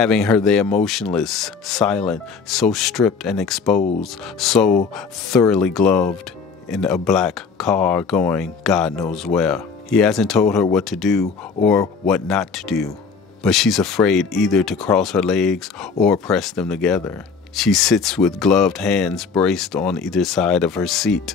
having her there motionless, silent, so stripped and exposed, so thoroughly gloved in a black car going God knows where. He hasn't told her what to do or what not to do, but she's afraid either to cross her legs or press them together. She sits with gloved hands braced on either side of her seat.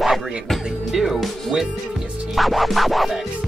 Aggregate what they can do with PST effects,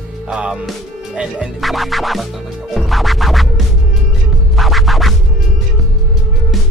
and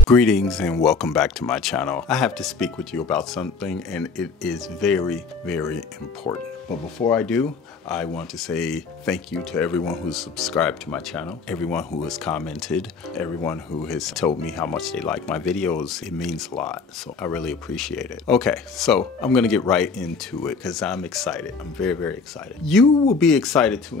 Greetings and welcome back to my channel. I have to speak with you about something, and it is very, very important. But before I do, I want to say thank you to everyone who's subscribed to my channel, everyone who has commented, everyone who has told me how much they like my videos. It means a lot, so I really appreciate it. Okay, so I'm gonna get right into it because I'm excited. I'm very, very excited. You will be excited too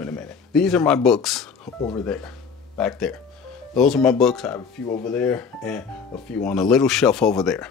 in a minute. These are my books over there, back there. Those are my books. I have a few over there and a few on a little shelf over there.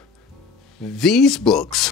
These books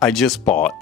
I just bought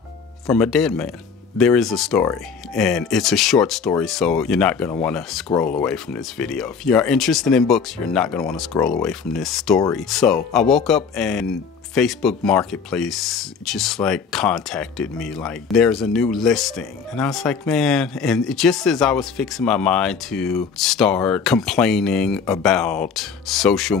from a dead man. There is a story, and it's a short story, so you're not going to want to scroll away from this video. If you're interested in books, you're not going to want to scroll away from this story. So I woke up and Facebook Marketplace just like contacted me, like there's a new listing. And I was like, man, and just as I was fixing my mind to start complaining about social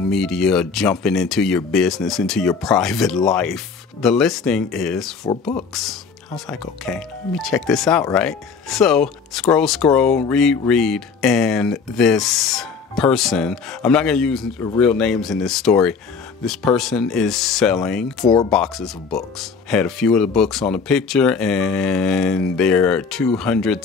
media jumping into your business, into your private life, the listing is for books. I was like, okay, let me check this out, right? So scroll, read, and this person, I'm not gonna use real names in this story. This person is selling 4 boxes of books. Had a few of the books on the picture, and there are 200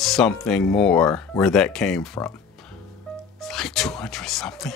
something more where that came from. It's like 200 something.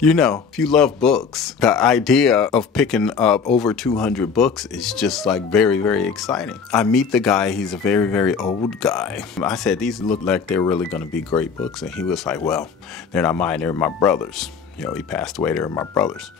You know, if you love books, the idea of picking up over 200 books is just like very, very exciting. I meet the guy. He's a very, very old guy. I said, these look like they're really going to be great books. And he was like, well, they're not mine. They're my brother's. You know, he passed away. They're my brother's.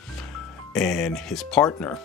And his partner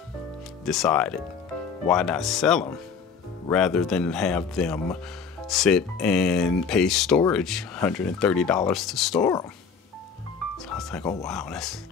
decided, why not sell them rather than have them sit and pay storage, $130 to store them. So I was like, oh, wow, that's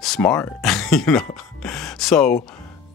smart, you know? So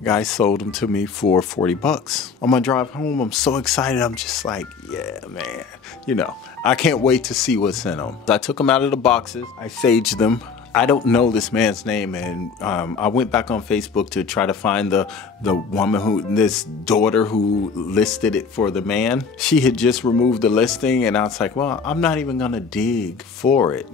guy sold them to me for 40 bucks. On my drive home, I'm so excited. I'm just like, yeah, man, you know, I can't wait to see what's in them. I took them out of the boxes. I saged them. I don't know this man's name, and I went back on Facebook to try to find the woman this daughter who listed it for the man. She had just removed the listing, and I was like, well, I'm not even gonna dig for it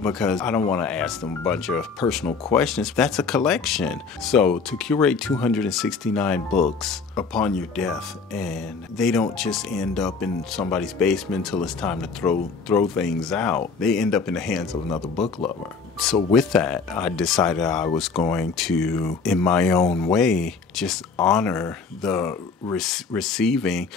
because I don't want to ask them a bunch of personal questions. That's a collection. So to curate 269 books upon your death, and they don't just end up in somebody's basement until it's time to throw things out. They end up in the hands of another book lover. So with that, I decided I was going to, in my own way, just honor the receiving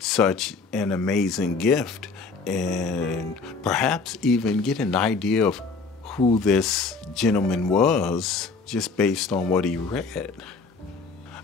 such an amazing gift, and perhaps even get an idea of who this gentleman was just based on what he read.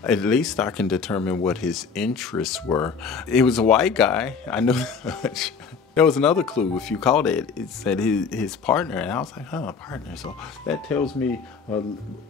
At least I can determine what his interests were. It was a white guy. I know that. There was another clue. If you called it, it said his partner, and I was like, huh, partner. So that tells me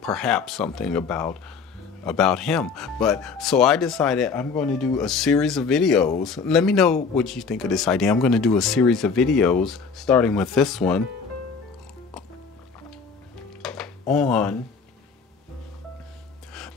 perhaps something about him. But so I decided I'm going to do a series of videos. Let me know what you think of this idea. I'm going to do a series of videos, starting with this one, on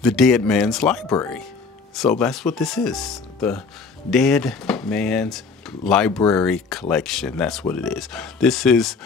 the Dead Man's Library. So that's what this is, the Dead Man's Library Collection. That's what it is. This is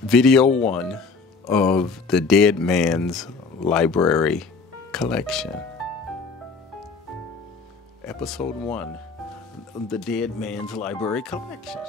video 1 of the Dead Man's Library Collection. Episode 1 of the Dead Man's Library Collection.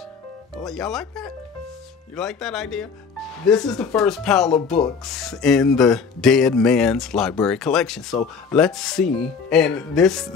Y'all like that? You like that idea? This is the first pile of books in the Dead Man's Library Collection. So let's see. And this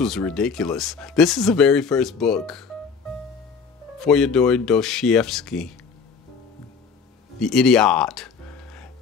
was ridiculous. This is the very first book. Fyodor Dostoevsky, The Idiot.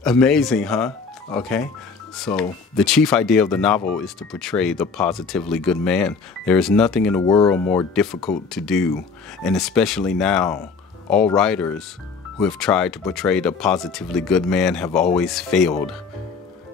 Amazing, huh? Okay. So the chief idea of the novel is to portray the positively good man. There is nothing in the world more difficult to do, and especially now, all writers who have tried to portray the positively good man have always failed.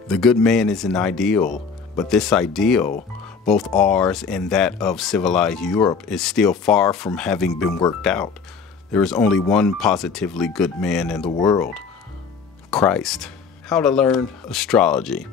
The good man is an ideal, but this ideal, both ours and that of civilized Europe, is still far from having been worked out. There is only one positively good man in the world, Christ. How to Learn Astrology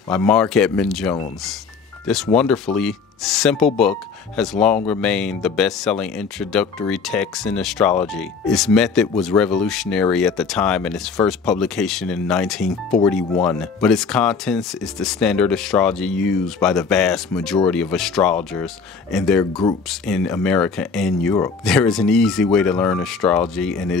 by Mark Edmund Jones. This wonderfully simple book has long remained the best-selling introductory text in astrology. Its method was revolutionary at the time in its first publication in 1941, but its contents is the standard astrology used by the vast majority of astrologers and their groups in America and Europe. There is an easy way to learn astrology, and it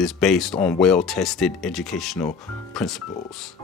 is based on well-tested educational principles.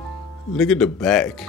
Look at the back.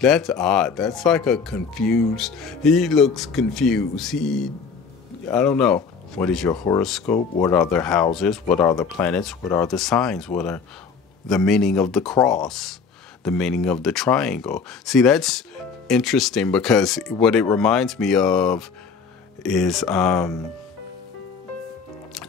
That's odd. That's like a confused. He looks confused. I don't know. What is your horoscope? What are the houses? What are the planets? What are the signs? What are the meaning of the cross? The meaning of the triangle? See, that's interesting because what it reminds me of is the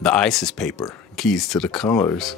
ISIS paper, Keys to the Colors.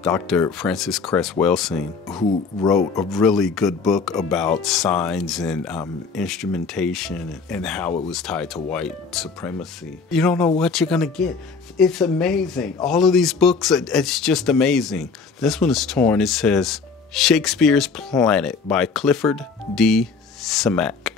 Dr. Francis Cress Welsing, who wrote a really good book about signs and instrumentation and how it was tied to white supremacy. You don't know what you're going to get. It's amazing. All of these books, it's just amazing. This one is torn. It says Shakespeare's Planet by Clifford D. Simak.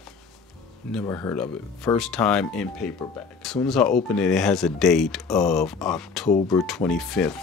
Never heard of it. First time in paperback. As soon as I open it, it has a date of October 25th.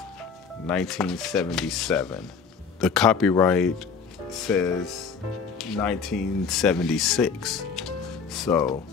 1977. The copyright says 1976. So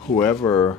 whoever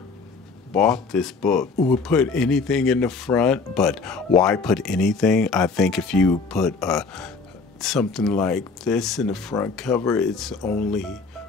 bought this book would put anything in the front, but why put anything? I think if you put something like this in the front cover, it's only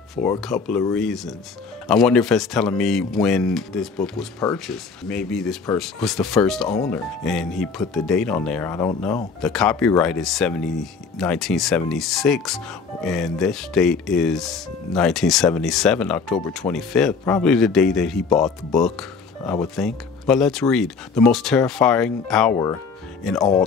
for a couple of reasons. I wonder if it's telling me when this book was purchased. Maybe this person was the first owner and he put the date on there. I don't know. The copyright is 1976 and this date is 1977, October 25th. Probably the day that he bought the book, I would think. But let's read. The most terrifying hour in all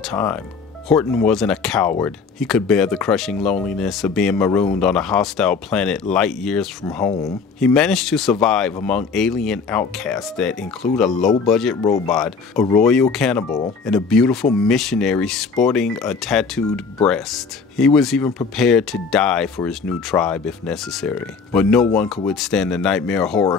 time. Horton wasn't a coward. He could bear the crushing loneliness of being marooned on a hostile planet light years from home. He managed to survive among alien outcasts that include a low-budget robot, a royal cannibal, and a beautiful missionary sporting a tattooed breast. He was even prepared to die for his new tribe if necessary. But no one could withstand the nightmare horror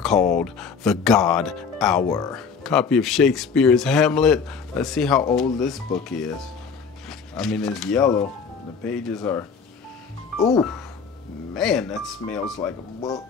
called the God Hour. Copy of Shakespeare's Hamlet. Let's see how old this book is. I mean, it's yellow. The pages are... Ooh, man, that smells like a book.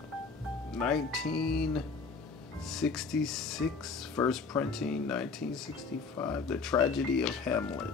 1966, first printing, 1965. The Tragedy of Hamlet.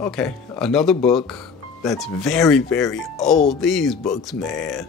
Okay, another book that's very, very old. These books, man.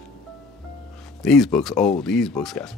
These books, old. These books, guys.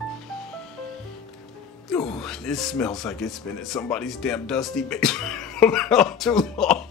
Ooh, this smells like it's been in somebody's damn dusty basement for too long.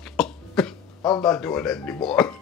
I'm not doing that anymore.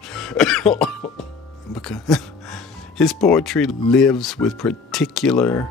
Because his poetry lives with particular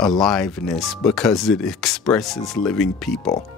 aliveness because it expresses living people.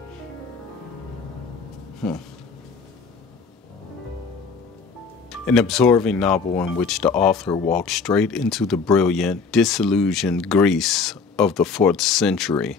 An absorbing novel in which the author walks straight into the brilliant, disillusioned Greece of the 4th century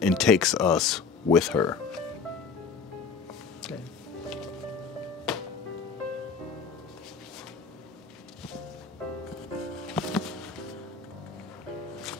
and takes us with her. Okay.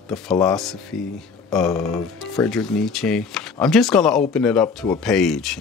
The Philosophy of Friedrich Nietzsche. I'm just going to open it up to a page.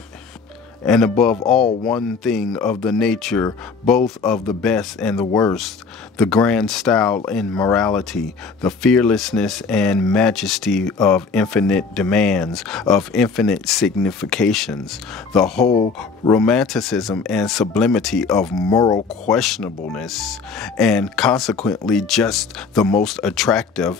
And above all, one thing of the nature, both of the best and the worst, the grand style and morality, the fearlessness and majesty of infinite demands, of infinite significations, the whole romanticism and sublimity of moral questionableness, and consequently just the most attractive,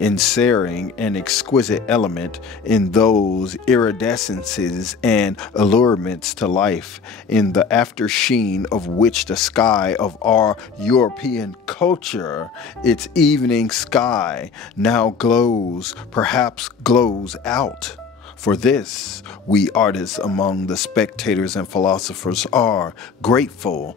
ensearing, and exquisite element in those iridescences and allurements to life, in the after sheen of which the sky of our European culture, its evening sky, now glows, perhaps glows out. For this, we artists among the spectators and philosophers are grateful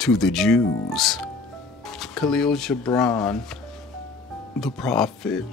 to the Jews. Khalil Gibran, the prophet.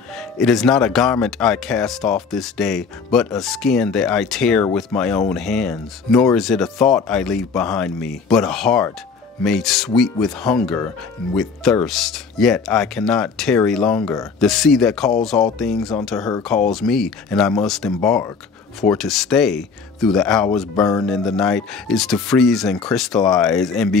It is not a garment I cast off this day, but a skin that I tear with my own hands. Nor is it a thought I leave behind me, but a heart made sweet with hunger and with thirst. Yet I cannot tarry longer. The sea that calls all things unto her calls me, and I must embark. For to stay through the hours burned in the night is to freeze and crystallize and be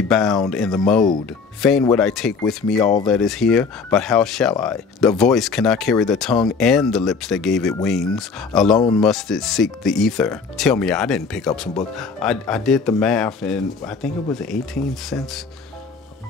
bound in the mold. Fain would I take with me all that is here, but how shall I? The voice cannot carry the tongue and the lips that gave it wings. Alone must it seek the ether. Tell me I didn't pick up some books. I did the math, and I think it was 18 cents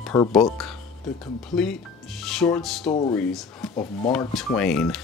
per book. The complete short stories of Mark Twain.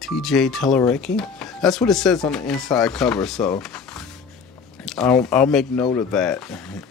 T.J. Telerecki? That's what it says on the inside cover, so I'll make note of that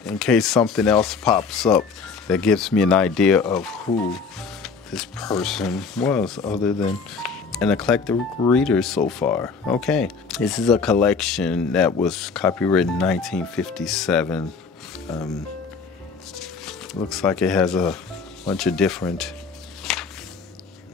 in case something else pops up that gives me an idea of who this person was, other than an eclectic reader so far. Okay, this is a collection that was copyrighted in 1957. Looks like it has a bunch of different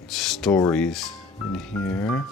stories in here.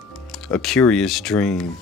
A Curious Dream,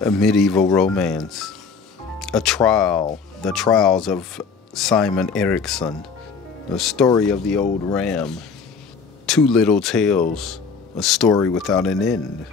a medieval romance, a trial, the trials of Simon Erickson, the story of the old ram, Two Little Tales, a story without an end,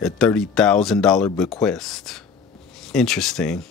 a $30,000 bequest. Interesting.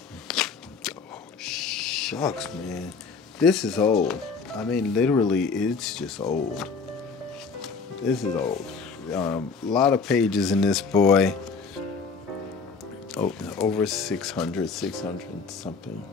Oh, shucks, man. This is old. I mean, literally, it's just old. This is old. A lot of pages in this boy. Oh, over 600 something.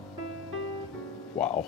Wow.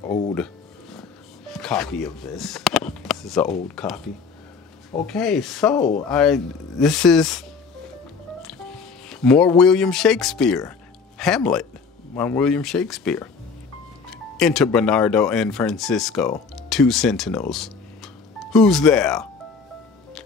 Old copy of this. This is an old copy. Okay, so this is more William Shakespeare. Hamlet by William Shakespeare. Enter Bernardo and Francisco, two sentinels. Who's there?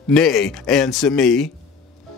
Nay, answer me.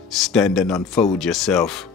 Stand and unfold yourself.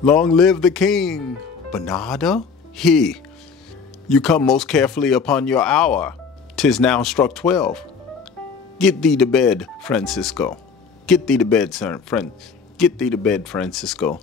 Long live the king. Bernardo? He. You come most carefully upon your hour. 'Tis now struck 12. Get thee to bed, Francisco. Get thee to bed, sir, friend. Get thee to bed, Francisco.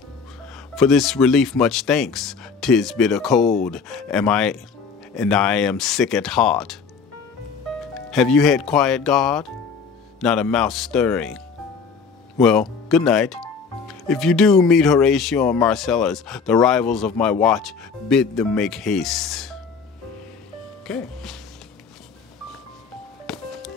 For this relief much thanks. 'Tis bitter cold, and I am sick at heart. Have you had quiet guard? Not a mouse stirring. Well, good night. If you do meet Horatio and Marcellus, the rivals of my watch, bid them make haste. Okay.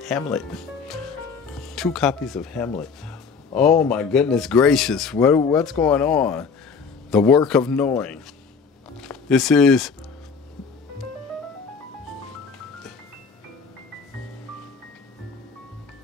Hamlet. 2 copies of Hamlet. Oh my goodness gracious. What's going on? The Work of Knowing. This is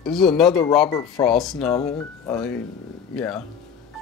another Robert Frost novel. Yeah.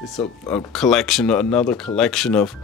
It's a collection, another collection of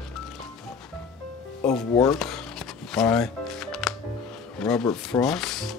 work by Robert Frost.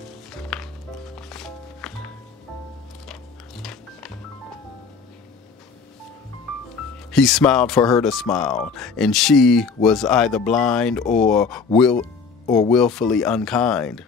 He smiled for her to smile, and she was either blind or willfully unkind.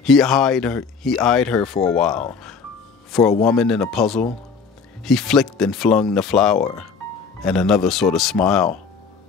He eyed her for a while. For a woman in a puzzle, he flicked and flung the flower, and another sort of smile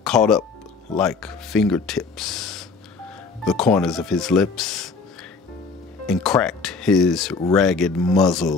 caught up like fingertips the corners of his lips and cracked his ragged muzzle.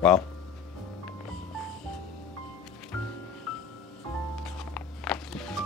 Wow.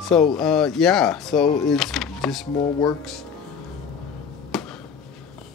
So, yeah, so it's just more works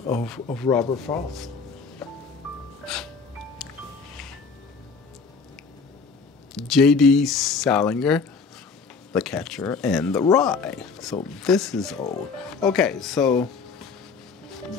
of Robert Frost. J.D. Salinger, The Catcher and the Rye. So this is old. Okay, so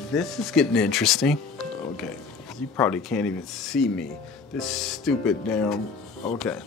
this is getting interesting. Okay. You probably can't even see me. This stupid damn... Okay.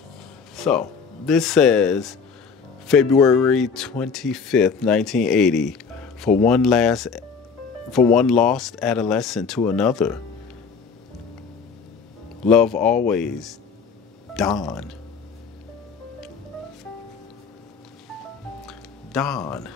So, this says February 25th, 1980. For one lost adolescent to another. Love always, Don. Don.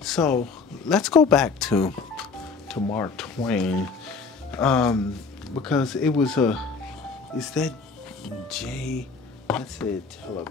So let's go back to Mark Twain, because it was is that J? That's it. I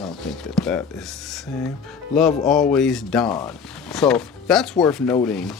don't think that is the same. Love always, Don. So that's worth noting.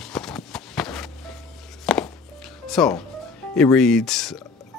So it reads,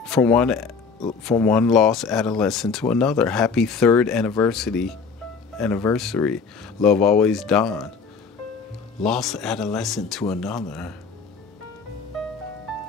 from one lost adolescent to another. Happy third anniversary. Love always, Don. Lost adolescent to another.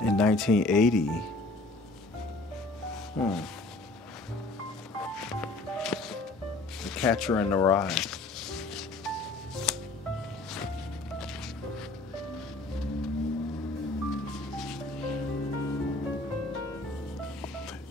In 1980. The Catcher in the Rye.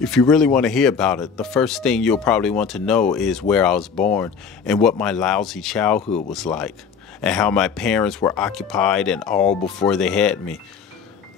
If you really want to hear about it, the first thing you'll probably want to know is where I was born and what my lousy childhood was like, and how my parents were occupied and all before they had me,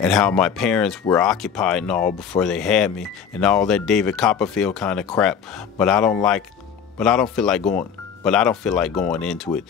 and how my parents were occupied and all before they had me, and all that David Copperfield kind of crap. But I don't feel like going into it.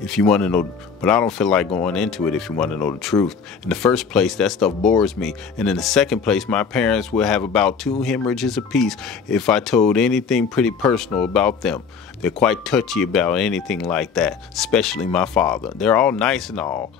If you want to know, but I don't feel like going into it if you want to know the truth. In the first place, that stuff bores me. And in the second place, my parents will have about 2 hemorrhages apiece if I told anything pretty personal about them. They're quite touchy about anything like that, especially my father. They're all nice and all.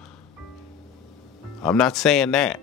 I'm not saying that.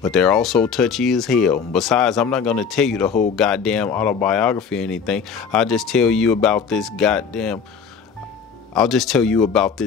But they're also touchy as hell. Besides, I'm not going to tell you the whole goddamn autobiography or anything. I'll just tell you about this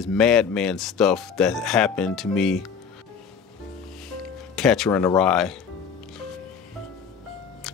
madman stuff that happened to me. Catcher in the Rye.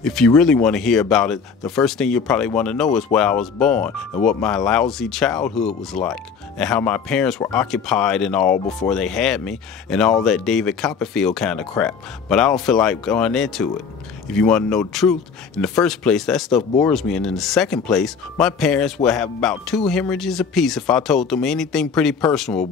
If you really want to hear about it, the first thing you probably want to know is where I was born and what my lousy childhood was like, and how my parents were occupied and all before they had me, and all that David Copperfield kind of crap. But I don't feel like going into it. If you want to know the truth, in the first place, that stuff bores me. And in the second place, my parents will have about 2 hemorrhages apiece if I told them anything pretty personal.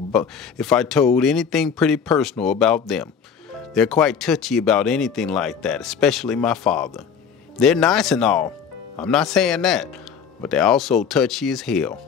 About them. They're quite touchy about anything like that, especially my father. They're nice and all. I'm not saying that. But they're also touchy as hell.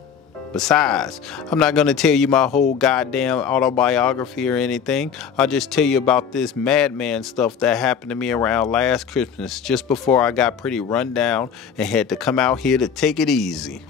Besides, I'm not going to tell you my whole goddamn autobiography or anything. I'll just tell you about this madman stuff that happened to me around last Christmas, just before I got pretty run down and had to come out here to take it easy.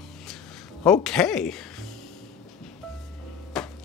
Okay.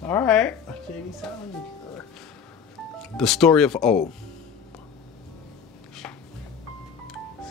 All right. The story of O.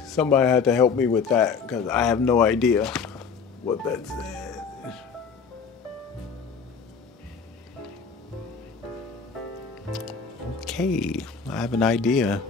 Somebody had to help me with that because I have no idea what that said. Okay, I have an idea.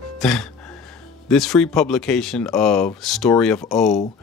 This free publication of Story of O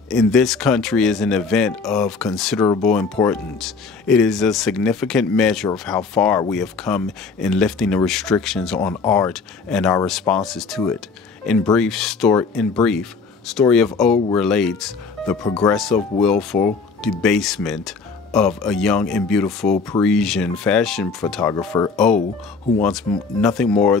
in this country is an event of considerable importance. It is a significant measure of how far we have come in lifting the restrictions on art and our responses to it. In brief, Story of O relates the progressive, willful debasement of a young and beautiful Parisian fashion photographer, O, who wants nothing more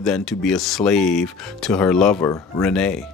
than to be a slave to her lover, René.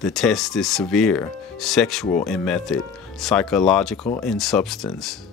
The test is severe, sexual in method, psychological in substance.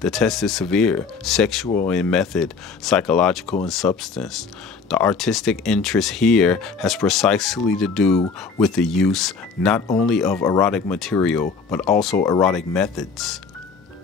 The test is severe, sexual in method, psychological in substance. The artistic interest here has precisely to do with the use not only of erotic material, but also erotic methods.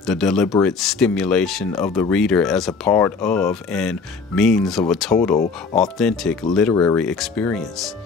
The deliberate stimulation of the reader as a part of and means of a total, authentic literary experience.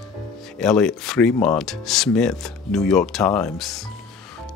Elliot Fremont Smith, New York Times.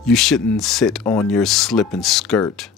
You shouldn't sit on your slip and skirt.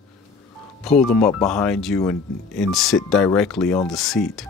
Pull them up behind you and sit directly on the seat.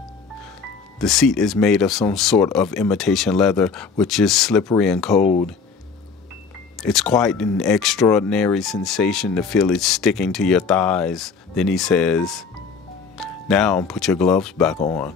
The seat is made of some sort of imitation leather, which is slippery and cold. It's quite an extraordinary sensation to feel it sticking to your thighs. Then he says, "Now put your gloves back on."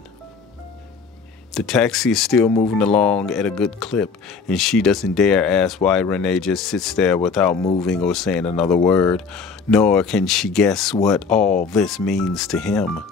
The taxi is still moving along at a good clip, and she doesn't dare ask why Renee just sits there without moving or saying another word, nor can she guess what all this means to him.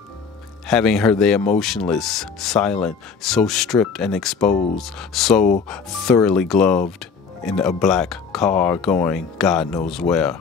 Having her there motionless, silent, so stripped and exposed, so thoroughly gloved in a black car going God knows where.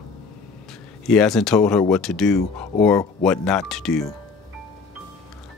He hasn't told her what to do or what not to do.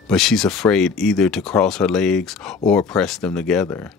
But she's afraid either to cross her legs or press them together.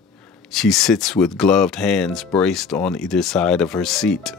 She sits with gloved hands braced on either side of her seat.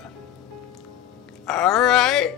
All right.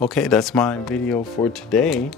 Okay, that's my video for today.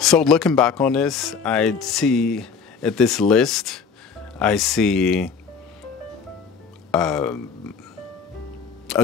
So looking back on this, I see at this list, I see a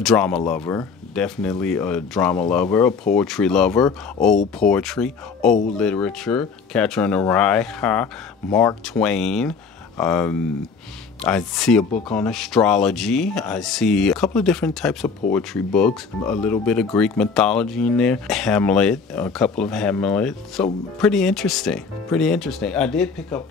drama lover. Definitely a drama lover, a poetry lover, old poetry, old literature, Catcher in the Rye, Mark Twain. I see a book on astrology. I see a couple of different types of poetry books, a little bit of Greek mythology in there, Hamlet, a couple of Hamlet. So pretty interesting, pretty interesting. I did pick up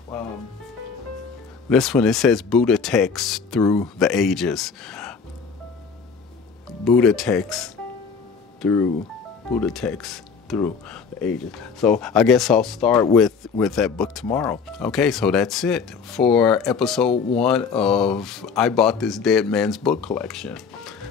this one. It says Buddha texts through the ages. Buddha texts through the ages. So I guess I'll start with that book tomorrow. Okay, so that's it for episode 1 of I Bought This Dead Man's Book Collection.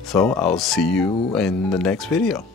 So I'll see you in the next video.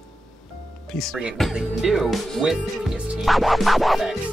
Peace. Create what they can do with PST effects.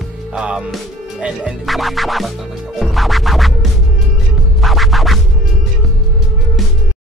And we talk about the old